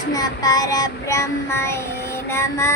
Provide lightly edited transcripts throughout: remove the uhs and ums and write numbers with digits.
श्रीकृष्णपरब्रह्मणे नमः।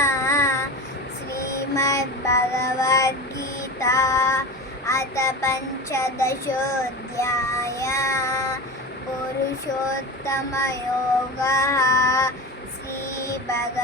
श्रीमद्भगवद्गीता अथ पञ्चदशोऽध्यायः। पुरुषोत्तमयोगः। श्रीभगवानुवाच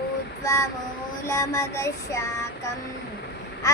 ऊर्ध्वमूलमदशाकम्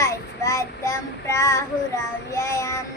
अश्वत्थं प्राहुरव्ययं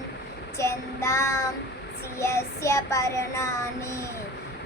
छन्दांसि यस्य पर्णानि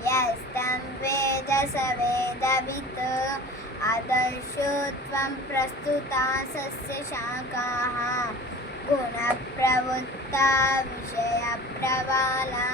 यस्तं वेद स वेदवित्। अधर्षोत्वं प्रस्तुता सस्यशाखाः गुणप्रवृत्ता विषयप्रवाला।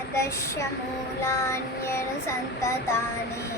अधर्षमूलान्यनुसन्ततानि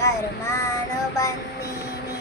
कर्मानुबन्धीनि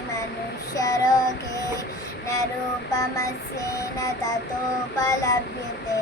मनुष्यलोके न रूपमस्येन ततोपलभ्यते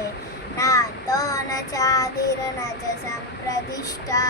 नातो न चादिर्न च सम्प्रतिष्ठा।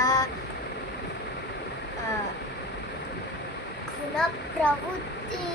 गुणप्रवृत्ति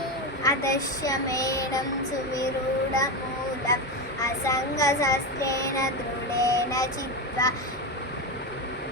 अदर्शमेणं सुविरूढमूलम् असङ्गशस्त्रेण दृढेन चित्वा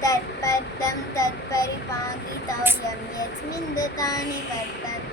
तत्पदं तत्परिपालितव्यं यस्मिन् दत्तानि वर्तन्ते।